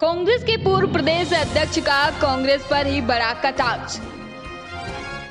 कांग्रेस के पूर्व प्रदेश अध्यक्ष का कांग्रेस पर ही बड़ा कटाक्ष।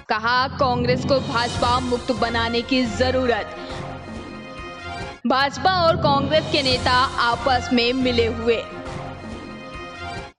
कहा, कांग्रेस को भाजपा मुक्त बनाने की जरूरत। भाजपा और कांग्रेस के नेता आपस में मिले हुए।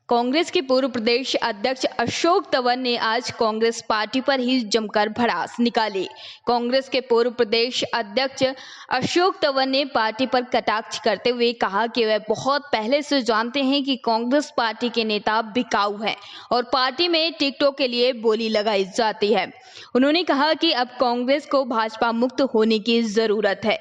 कांग्रेस के पूर्व प्रदेश अध्यक्ष अशोक तंवर ने आज कांग्रेस पार्टी पर ही जमकर भड़ास निकाली। कांग्रेस के पूर्व प्रदेश अध्यक्ष अशोक तंवर ने पार्टी पर कटाक्ष करते हुए कहा कि वे बहुत पहले से जानते हैं कि कांग्रेस पार्टी के नेता बिकाऊ हैं और पार्टी में टिकटों के लिए बोली लगाई जाती है। उन्होंने कहा कि अब कांग्रेस को भाजपा मुक्त होने की जरूरत है।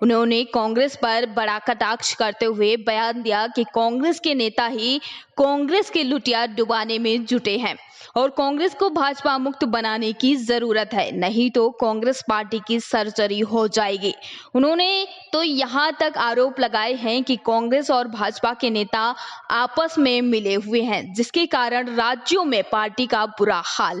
उन्होंने कांग्रेस पर बड़ा कटाक्ष करते हुए बयान दिया कि कांग्रेस के नेता ही कांग्रेस के लुटिया डुबाने में जुटे हैं और कांग्रेस को भाजपा मुक्त बनाने की जरूरत है, नहीं तो कांग्रेस पार्टी की सर्जरी हो जाएगी। उन्होंने तो यहां तक आरोप लगाए हैं कि कांग्रेस और भाजपा के नेता आपस में मिले हुए हैं, जिसके कारण राज्यों में पार्टी का बुरा हाल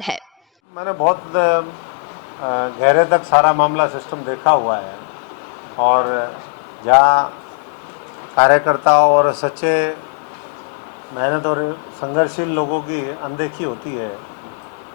है। मैंने बहुत गहरे तक सारा मामला सिस्टम देखा हुआ है और जहाँ कार्यकर्ताओं और सच्चे मेहनत और संघर्षशील लोगों की अनदेखी होती है,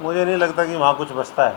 मुझे नहीं लगता कि वहाँ कुछ बचता है।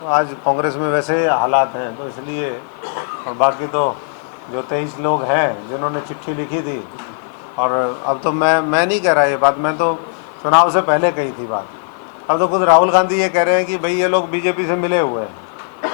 तो आज कांग्रेस में वैसे हालात हैं, तो इसलिए और बाकी तो जो 23 लोग हैं जिन्होंने चिट्ठी लिखी थी, और अब तो मैं नहीं कह रहा ये बात, मैं तो चुनाव से पहले कही थी बात। अब तो खुद राहुल गांधी ये कह रहे हैं कि भाई ये लोग बीजेपी से मिले हुए हैं।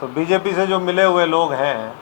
तो बीजेपी से जो मिले हुए लोग हैं,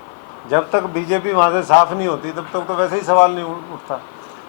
जब तक बीजेपी वहाँ से साफ नहीं होती तब तक तो वैसे ही सवाल नहीं उठता।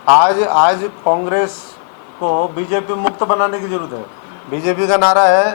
आज कांग्रेस को बीजेपी मुक्त बनाने की जरूरत है। बीजेपी का नारा है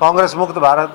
कांग्रेस मुक्त भारत,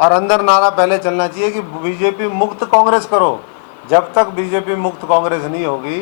और अंदर नारा पहले चलना चाहिए कि बीजेपी मुक्त कांग्रेस करो। जब तक बीजेपी मुक्त कांग्रेस नहीं होगी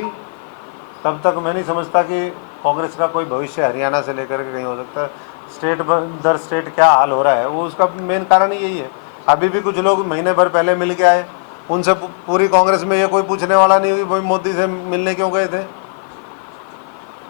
तब तक मैं नहीं समझता कि कांग्रेस का कोई भविष्य हरियाणा से लेकर के कहीं हो सकता है। स्टेट दर स्टेट क्या हाल हो रहा है, वो उसका मेन कारण ही यही है। अभी भी कुछ लोग महीने भर पहले मिल के आए, उनसे पूरी कांग्रेस में ये कोई पूछने वाला नहीं हुई भाई मोदी से मिलने क्यों गए थे।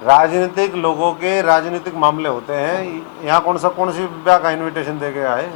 राजनीतिक लोगों के राजनीतिक मामले होते हैं। यहाँ कौन सी ब्याह का इन्विटेशन दे के आए,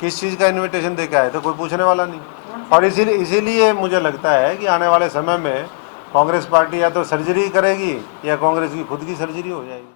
किस चीज़ का इन्विटेशन दे के आए थे, कोई पूछने वाला नहीं। और इसीलिए मुझे लगता है कि आने वाले समय में कांग्रेस पार्टी या तो सर्जरी करेगी या कांग्रेस की खुद की सर्जरी हो जाएगी।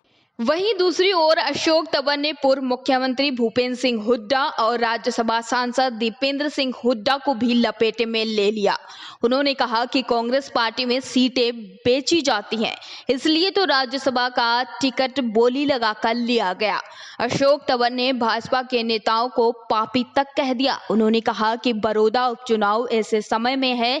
वहीं दूसरी ओर अशोक तंवर ने पूर्व मुख्यमंत्री भूपेंद्र सिंह हुड्डा और राज्यसभा सांसद दीपेंद्र सिंह हुड्डा को भी लपेटे में ले लिया। उन्होंने कहा कि कांग्रेस पार्टी में सीटें बेची जाती हैं, इसलिए तो राज्यसभा का टिकट बोली लगाकर लिया गया। अशोक तंवर ने भाजपा के नेताओं को पापी तक कह दिया। उन्होंने कहा कि बड़ौदा उपचुनाव ऐसे समय में है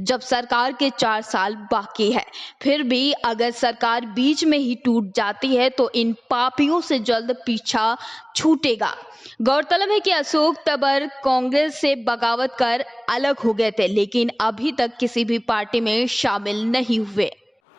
जब सरकार के 4 साल बाकी है, फिर भी अगर सरकार बीच में ही टूट जाती है तो इन पापियों से जल्द पीछा छूटेगा। गौरतलब है कि अशोक तंवर कांग्रेस से बगावत कर अलग हो गए थे, लेकिन अभी तक किसी भी पार्टी में शामिल नहीं हुए।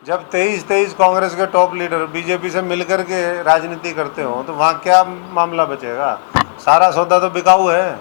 जब 23 कांग्रेस के टॉप लीडर बीजेपी से मिलकर के राजनीति करते हो तो वहाँ क्या मामला बचेगा। सारा सौदा तो बिकाऊ है।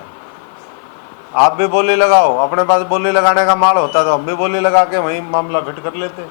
आप भी बोली लगाओ, अपने पास बोली लगाने का माल होता तो हम भी बोली लगा के वहीं मामला फिट कर लेते।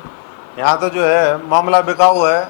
यहाँ तो जो है मामला बिकाऊ है।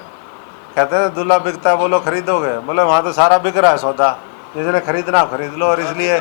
कहते हैं दूल्हा बिकता है, बोलो खरीदोगे, बोले वहाँ तो सारा बिक रहा है सौदा, जिसने खरीदना खरीद लो। और इसलिए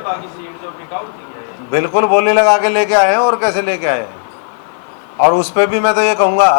बिल्कुल बोली लगा के लेके आए हैं। और कैसे लेके आए हैं। और उस पर भी मैं तो ये कहूँगा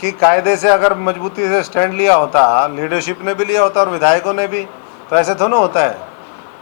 कि कायदे से अगर मजबूती से स्टैंड लिया होता, लीडरशिप ने भी लिया होता और विधायकों ने भी, तो ऐसे थोड़ा होता है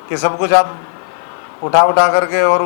कि सब कुछ आप उठा करके और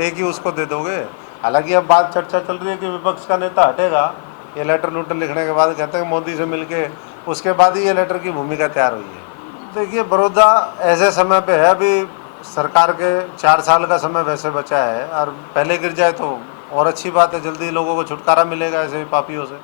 एक ही उसको दे दोगे। हालांकि अब बात चर्चा चल रही है कि विपक्ष का नेता हटेगा ये लेटर लूटर लिखने के बाद। कहते हैं मोदी से मिलके उसके बाद ही ये लेटर की भूमिका तैयार हुई है। देखिए, बड़ौदा ऐसे समय पे है, अभी सरकार के 4 साल का समय वैसे बचा है, और पहले गिर जाए तो और अच्छी बात है, जल्दी लोगों को छुटकारा मिलेगा ऐसे पापियों से।